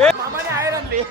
मामाने आहे रमले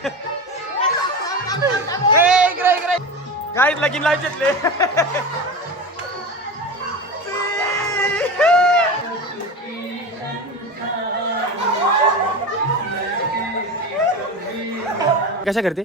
काय लगीन लावायचे कशा करते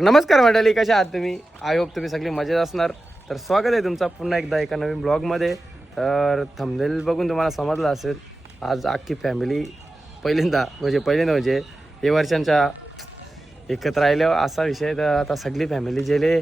नमस्कार मंडळी, कशा आहात तुम्ही? आय होप तुम्ही सगळी मजेत असणार. तर स्वागत आहे तुमचा पुन्हा एकदा एका नवीन ब्लॉगमध्ये. तर थंबनेल बघून तुम्हाला समजलं असेल, आज अख्खी फॅमिली पहिल्यांदा म्हणजे हे वर्षांच्या एकत्र राहिले असा विषय. तर आता सगळी फॅमिली गेले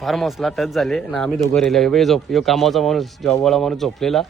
फार्म हाऊसला टच झाले ना. आम्ही दोघं राहिले यो कामाचा माणूस, जॉबवाला माणूस झोपलेला,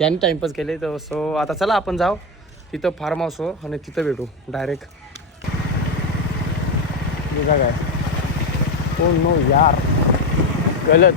यांनी टाईमपास केले. तर सो आता चला आपण जाऊ तिथं फार्म हाऊस हो आणि तिथं भेटू डायरेक्ट. जागा आहे ओ नो यार, गलत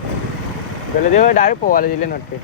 डायरेक्ट पोवायला दिले नटते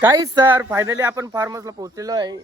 काही. सर फायनली आपण फार्म हाऊसला पोहोचलेलो आहे.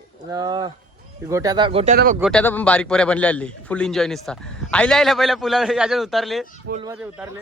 गोट्याचा पण बारीक पोऱ्या बनल्या हल्ली, फुल एन्जॉय निसता. आईला पहिल्या पुलाला याच्यात उतरले, पूलमध्ये उतरले.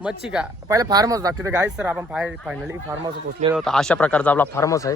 मच्छी का पहिला फार्म हाऊस लागते. तर गाईज सर आपण फायनली फार्म हाऊस पोहोचलेलो होता. अशा प्रकारचा आपला फार्म हाऊस आहे,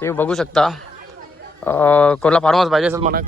ते बघू शकता. कोणाला फार्म हाऊस पाहिजे असेल म्हणा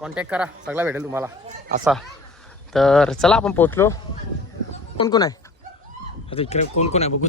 कॉन्टॅक्ट करा, सगळा भेटेल तुम्हाला असा. तर चला आपण पोहोचलो. कोण कोण आहे आता इकडे, कोण आहे बघू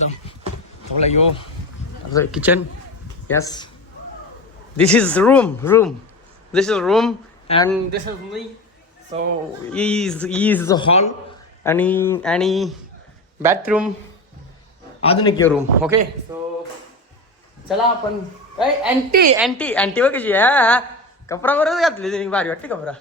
आपला यो kitchen. Yes, this is room and this is me. So is hall आणि बाथरूम, अजून एक रूम. ओके, सो चला आपण. अँटी बघ कशी हा कपडा बरोबर घातली त्यांनी, भारी वाटते कपडा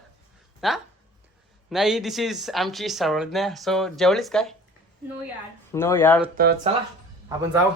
हा. नाही, दिस इज आमची सर्वज्ञ. सो जेवलीस काय? नो यार. तर चला आपण जाऊ.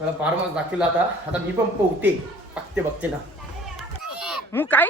मला फार्म हाऊस दाखवलं आता मी पण पोहते बघते ना. काय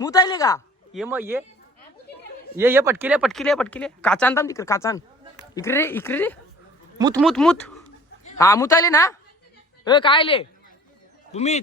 मुतायले का? ये मग ये पटकिले काचान थांब तिकडे, काचान इकडे रे. मुत हा मुतायले ना. काय ले तुम्हीत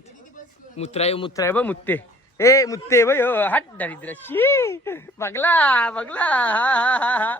मुत्राय बघ मुत्ते. ए मुत्ते बाई हो, हट दरिद्राची बघला हा.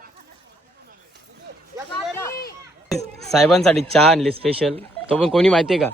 साहेबांसाठी चहा आणली स्पेशल, तो पण कोणी माहितीये का?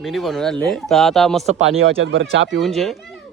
मिनी बनवून आणले. तर आता मस्त पाणी वाच्यात बरं चहा पिऊन जे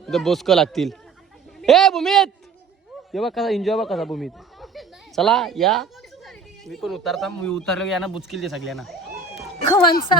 इथं बोसकं लागतील. हे भूमीत हे बघ कसा एन्जॉय बघ कसा भूमीत. चला या, मी पण उतरलो यांना बुचकील ते सगळ्यांना.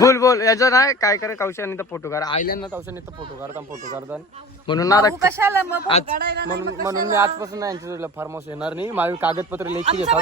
बोल याचं नाही काय करे कौशाने तर फोटो काढा, आयलंड कौशाने तर फोटो काढतात म्हणून ना. म्हणून मी आजपासून ना यांच्या फार्म हाऊस येणार नाही. माझी कागदपत्र लेखी घेतो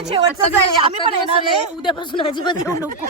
उद्यापासून अजिबात येऊ नको.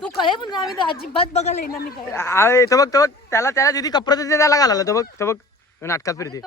तू कळे पण आम्ही अजिबात बघायला येणार नाही. तर बघ त्याला दिदी कपडे देते, त्याला घालायला. तर बघ नाटकात फिरते.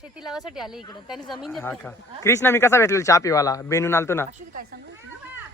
शेती लावासाठी आले इकडे, त्याने जमीन घेतली. कृष्णा मी कसा भेटलेला चहा पिवाला बेनून आलतो ना.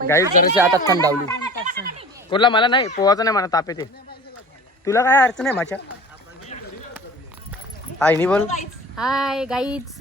गाई जराशी आता थंडावली. कुठला मला नाही पोहायचं नाही, मला ताप येते. तुला काय अर्थ नाही माझ्या आईनी बोल. हाय गाईज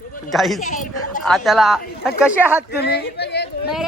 त्याला कसे आहात तुम्ही?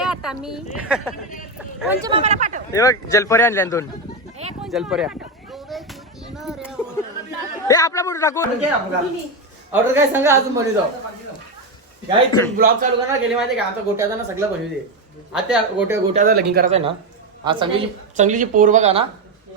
आता मी हे बघ जलपऱ्या आणल्या 2 जलपऱ्या. हे आपला फोटो टाकू ऑर्डर काय सांगा अजून बनवी जाऊ. काय ब्लॉग चालू करणार गेले माहिती का? आता गोट्याचा ना सगळं बनवी दे. आता गोट्याचा लगीन करायचं आहे ना. आज चांगली पोर बघा ना.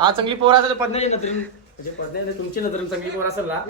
आज चांगली पोर असेल पद्मजी नजरीन, म्हणजे तुमची नजर चांगली पोर असेल ना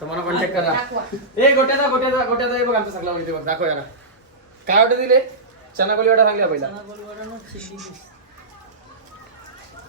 तर मला कॉन्टॅक्ट करा. ए गोट्याचा हे बघ आमचा सगळा माहिती बघ, दाखव याला. काय ऑर्डर दिले? चना कोली ऑर्डर सांगली पहिला.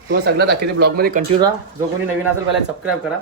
तुम्हाला सगळं दाखवते ब्लॉग मध्ये, कंटिन्यू राहा. जो कोणी नवीन असेल पहिला सबस्क्राईब करा.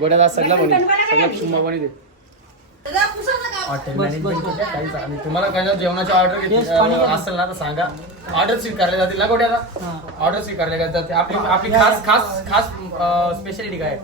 गोट्याचा सगळा बनवी दे. तुम्हाला काय जेवणाची ऑर्डर असेल ना तर सांगा. ऑर्डर स्वीकारले जातील ना गोट्याला. ऑर्डर स्वीकारले जाते. आपली खास स्पेशालिटी काय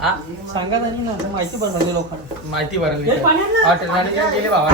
हा सांगा ना. माहिती भरली गेले बाबा.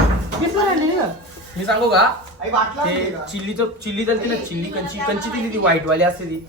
मी सांगू का? ते चिल्ली दिली ना, चिल्ली कंची दिली ती व्हाईट वाली असते ती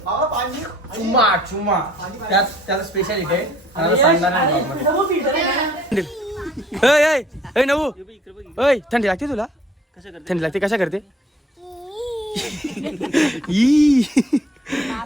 चुम्मा त्याचा स्पेशालिटी आहे. सांगणार नाही. नवू थंडी लागते तुला? थंडी लागते कशा करते?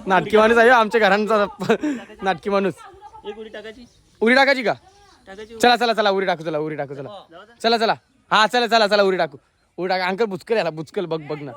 नाटकी माणूस आहे आमच्या घरांचा, नाटकी माणूस. उरी टाकायची का? चला उरी टाकू. चला हा चला उरी टाकू. अंकल बुचकल याला, बुचकल बघ ना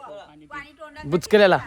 बुचकल याला.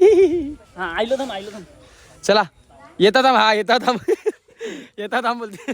हा आयलो थांब चला येता थांब हा येता थांब येता थांब बोलते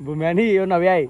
भूम्यानी यो नव्या आहे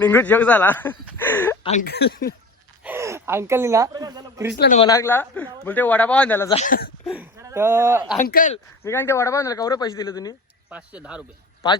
निघू जोक झाला अंकल अंकलनी ना कृष्णाने म्हणाला बोलते वडापाव आणायला जा तर अंकल मी काय ते वडापाव आणायला केवढे पैसे दिले तुम्ही 510 रुपये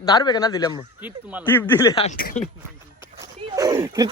10 रुपये का ना दिले मग टिप तुम्हाला टिप दिले अंकल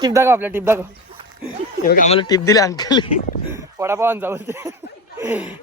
टिप दाखव आपल्या टिप दाखव हे बघ आम्हाला टिप दिले अंकल वडापाव आण जाऊ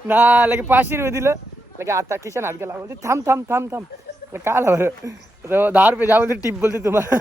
ना लगे 500 रुपये दिलं लगे आता किशन हात गेला बोलते थांब थांब थांब थांब काय आला बरं 10 रुपये द्या बोलते टिप बोलते तुम्हाला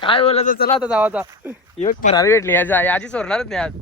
काय बोलायचं चला आता जाऊ आता ही फरारी भेटली याची सोडणारच नाही आज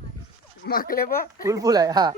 माकले फुल फुल आहे हा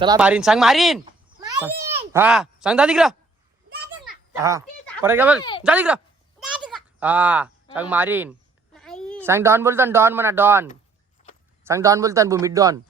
चला मारीन सांग मारीन हा सांग दा तिकडं हा परत का बघ जा तिकडं हा सांग मारीन सांग डॉन बोलता डॉन म्हणा डॉन सांग डॉन बोलता भूमित डॉन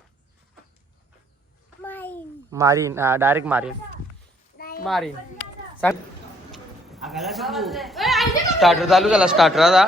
मारीन हा डायरेक्ट मारीन मारीन सांग स्टार्टर चालू झाला स्टार्टर आता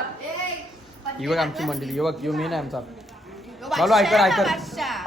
ही बघ आमची मंडळी बघ यो मेन आहे आमचा बोलो ऐकर ऐकर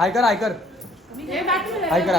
ऐकर ऐकर ऐकर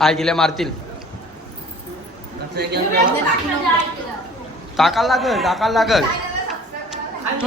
ऐक गेल्या मारतील टाकायला लागल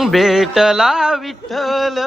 भेटला विठ्ठल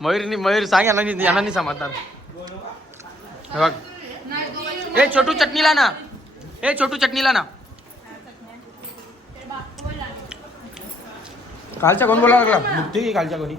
मयूर सांग यांना नाही समजणार हे बघ ए छोटू चटणीला ना ए छोटू चटणीला ना कालच्या कोण बोलावं लागला मुक्ती की कालच्या कोणी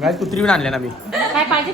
गाय कुत्री पण आणले ना मी काय पाहिजे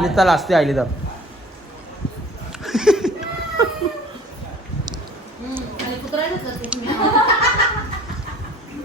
निघताला असते आईली तर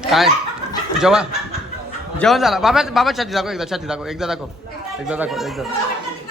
काय जेवण झाला बाबा छाती दाखव एकदा दाखव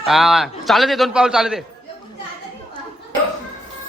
हा चालत दे 2 पाऊल चालत दे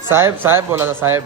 साहेब बोलायचा साहेब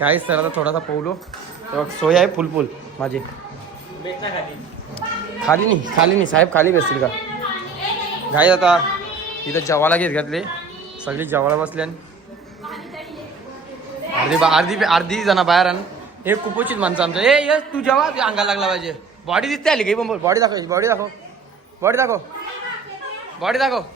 काहीच सर आता थोडासा पोवलो तेव्हा सोय आहे फुल माझी खाली नाही साहेब खाली बसतील का घाई आता इथं जेवायला घातले सगळी जेवायला बसले अर्धी जण बाहेर आण हे कुपोचित माणसं आमचं ए तू जेव्हा अंगाला लागला पाहिजे बॉडी दिसते आली काही पण बॉडी दाखव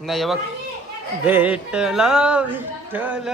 नाही हे बघ भेटला विठ्ठल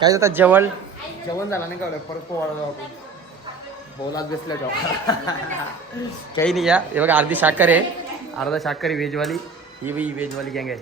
काय जातात जेवण झालं नाही का परत पोवाडा जाऊ आपण बोलात बसल्या जाऊ काही नाही या हे बघा अर्धी साखर आहे अर्धा साखर व्हेजवाली ही बाई व्हेजवाली गँग आहे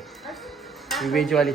ही व्हेजवाली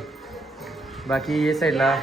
बाकी ये साईडला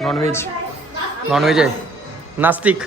नॉनव्हेज आहे नास्तिक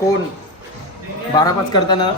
कोण 12-5 करताना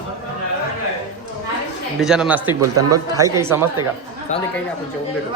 बिजाना नास्तिक बोलताना बघ हाय काही समजते का सांगते काही नाही आपण जेवून भेटू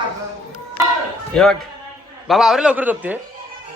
हे बघ बाबा आवरे लवकर झोपते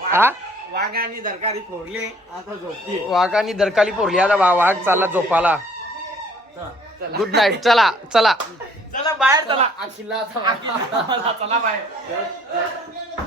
हा वाघानी दरकाली फोडली आता वाघ चालला झोपाला गुड नाईट चला बाहेर चला चला बाहेर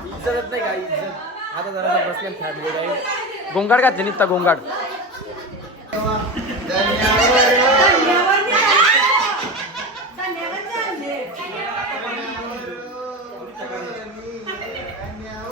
इज्जतच नाही का इज्जत आता जरा बसले फॅमिली गोंगाड घातले निघता गोंगाड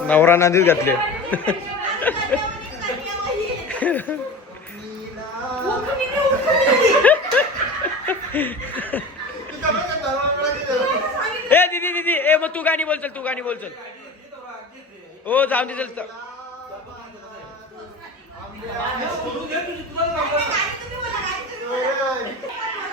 नवरा नदीत घातले ए दीदी ए मग तू गाणी बोलचल हो जाऊन दे चल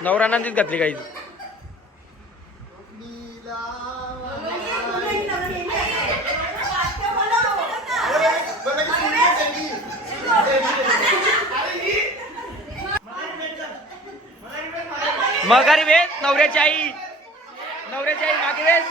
नवरा नंदीत घातली काही मगारी वेस नवऱ्याची आई मागे वेस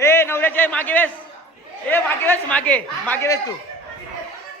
ए नवऱ्याची आई मागे वेस मागे वेस तू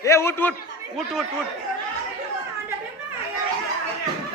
ए उठ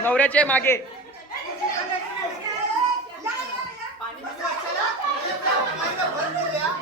नवऱ्याची आई मागे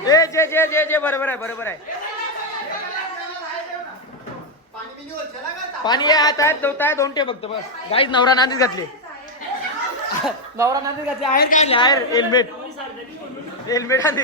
ए जे बरोबर आहे पाणी आता धुताय 2 फक्त बस गाईच नवरा नांदीच घातली नवरा नांदी घातली आहेर काय नाही आहेर हेल्मेट हेल्मेट आधी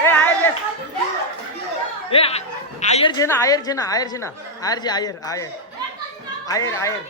ए आहेर ए आयर छे ना आयर छे ना आयर छे ना आयर जे आयर आयर आयर आयर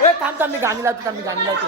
ए थांब थांब मी गाणी लावतो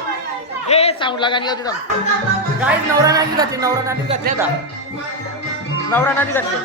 ए साऊंडला गाणी लावते थांब गाईज नवरा नांदी घातली आता नवरा नांदी घातली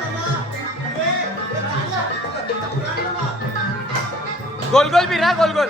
गोल गोल फिरा गोल गोल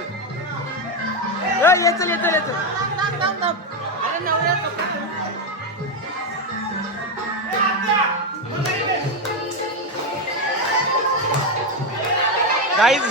येचल गाईज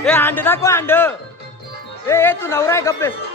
ए अंड दाखव अंड ए तू नवरा आहे गप्पेस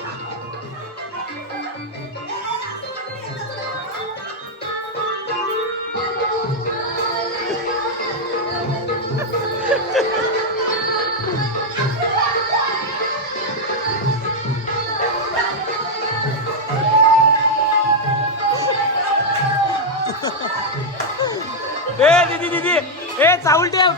ए दीदी ए चावल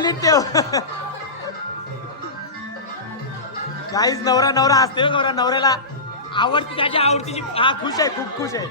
नीट ठेव गाईज नवरा असते नवऱ्याला आवडते त्याची आवडतीची हा खुश आहे खूप खुश आहे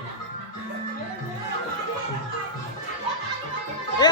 ए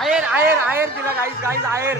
आयर आयर तिला गाईज आयर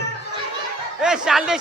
ए शाल दे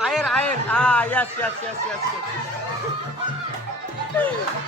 आयर हा यस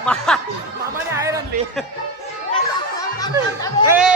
मामाने आयर आणली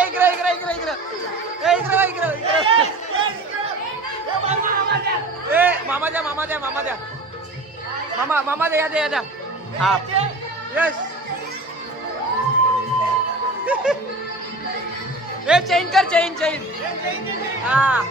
इकडे मामा द्या हा यस ए चेन कर चेन हा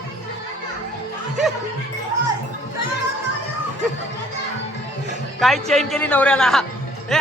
काय चेन केली नवऱ्याला ए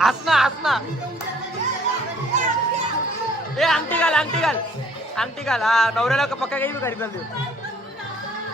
हसना ए अंगठी घाल हा नवऱ्याला पक्का काही गाडी चालते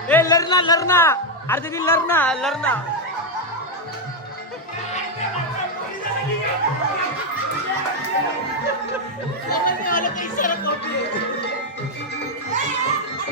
ए लरना अरे दीदी लरना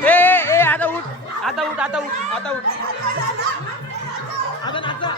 ए आता उठ आता नाचा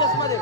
चष्मा दे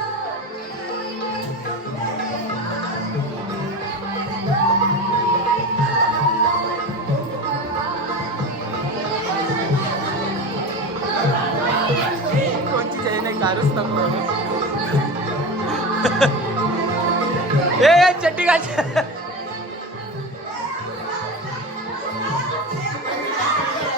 कोणची चैन आहे कारूच नको ए चड्डी घाल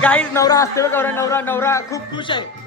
गाईज नवरा असते बघ नवरा खूप खुश आहे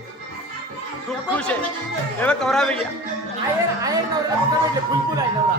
हे बघ कवरा भेटली आहे नवरा बघा भेटले फुलफुल आहे नवरा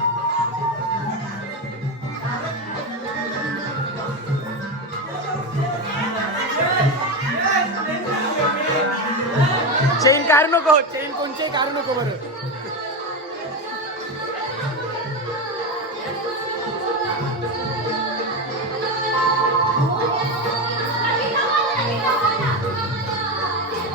चेन काढू नको कोणचे काढू नको बरं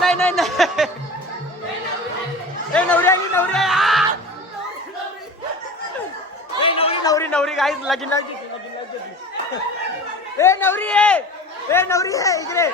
नाही ए नवरी गाईज लगीन ए नवरी आहे इकडे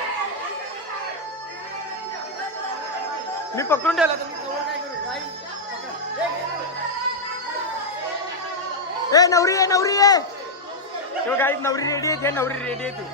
मी पकडून ठेवला तर मी काय करू नवरी आहे नवरी आहे तो काही नवरी रेडी आहे नवरी रेडी आहे ती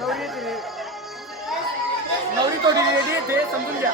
नवरी आहे ती नवरी थोडी रेडी आहे ते समजून घ्या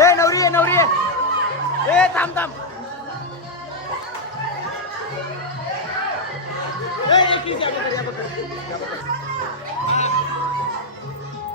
ए नवरी आहे ए थांब थांब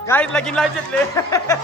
काय लगीन लावायचे आहे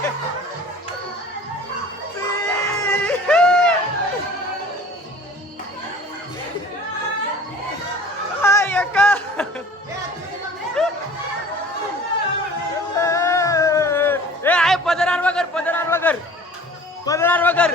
पदरार वगर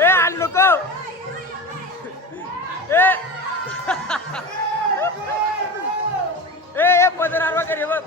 ए आण लोक ए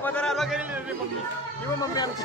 पदरार वगैरे मम्मी आमची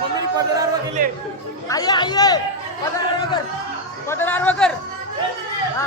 मम्मी पदरार वगैरे आई पदरार वगैरे हा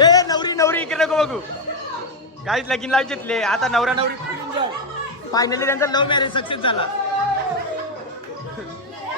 ए नवरी इकडे नको बघू काहीच लगीन लावायचे आता नवरा नवरी फायनली त्यांचा लव्ह मॅरेज सक्सेस झाला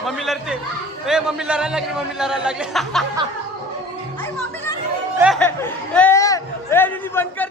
मम्मी लढते मम्मी लढायला लागली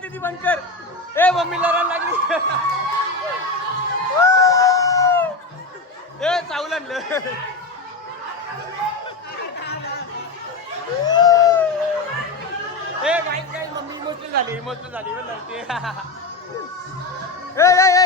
दीदी बंद कर मम्मी लढायला लागली चावलं आणलं काही मम्मी इमोशनल झाली लढते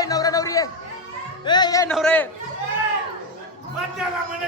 नवरा नवरी आहे नवरा आहे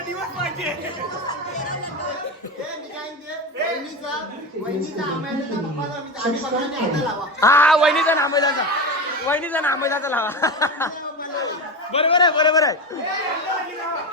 दिवस पाहिजे हा वहिनीचा नामजाचा लावा बरोबर आहे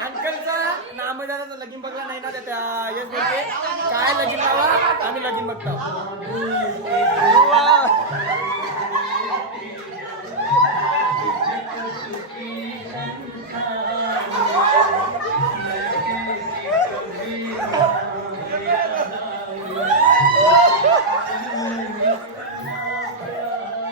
अंकलचा नामजाचा लगीन बघला नाही ना त्या येस बोलते काय लगीन लावा आम्ही लगीन बघतो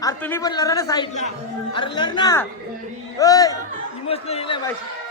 अरे तुम्ही पण लढा ना साईडला अरे लढ ना इमोशनल नाही माहिती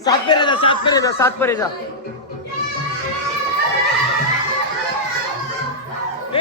सात पेरेजा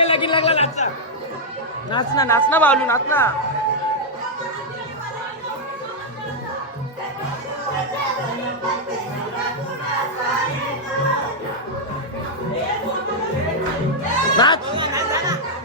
लगीन लागला नाचना बावलू नाचना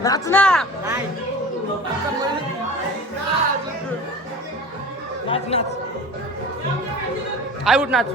नाचना नाच आई उठ नाच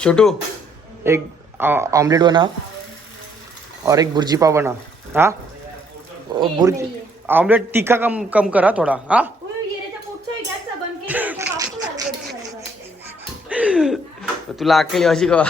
छोटू एक ऑमलेट बना और एक भुर्जी पाव बना हाँ भुर्जी ऑमलेट तीखा कम करा थोड़ा हाँ तुला अक्कल अशी का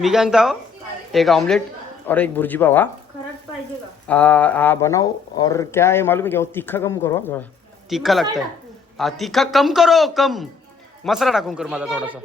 मी काय सांगता एक ऑमलेट और एक भुर्जी पाव हाँ हाँ बनाओ और क्या है मालूम है क्या, वो तीखा कम करो हाँ, थोड़ा तीखा लगता है. हाँ तीखा कम करो, कम मसाला टाकून कर माझा थोडासा,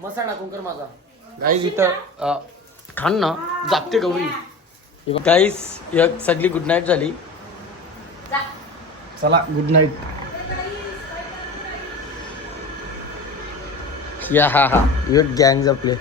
मसाला टाकून कर माझा. गाईज इथं खान ना जागते गौरी. गाईज सगळी गुड नाईट झाली. चला गुड नाईट. या हा हा यो गँग आपले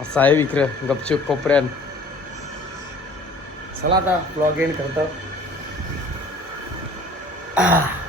असा आहे विक्रम गपचूप कोपऱ्यान. चला आता ब्लॉग एंड करतो.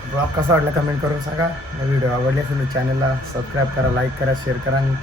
ब्लॉग कसा वाटला कमेंट करून सांगा. व्हिडिओ आवडले तुम्ही चॅनलला सबस्क्राईब करा, लाईक करा, शेअर करा आणि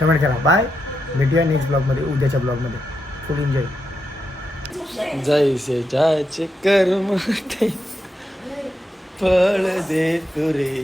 कमेंट करा. बाय, भेटूया नेक्स्ट ब्लॉगमध्ये, उद्याच्या ब्लॉगमध्ये. फुल एन्जॉय. जैसे जायचे कर्म ते फळ दे तुरे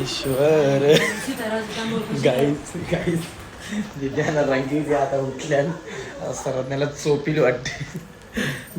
ईश्वर. गाईच गाईच दिद्याला रंगी आता उठल्या सरदण्याला चोपील वाटते.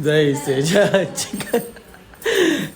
जैसे जायचे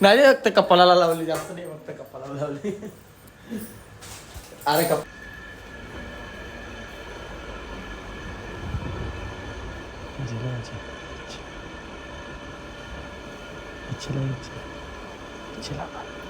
नाही फक्त कपाळाला लावली, जास्त नाही फक्त कपाळाला लावली. अरे कप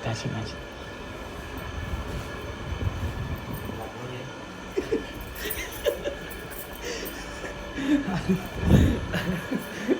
त्याची माझी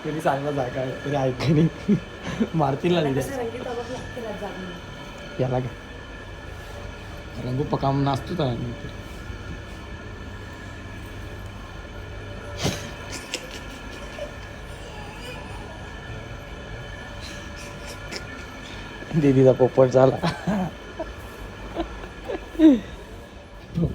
कोणी सांगला जागा तरी ऐक नाही मारतील ना तिथे. याला काय रंगू पकाम नाचतो तर दीदीचा पोपट झाला.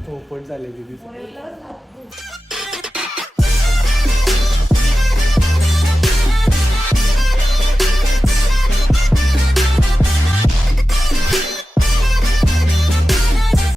पोपट झाले दीदीचा.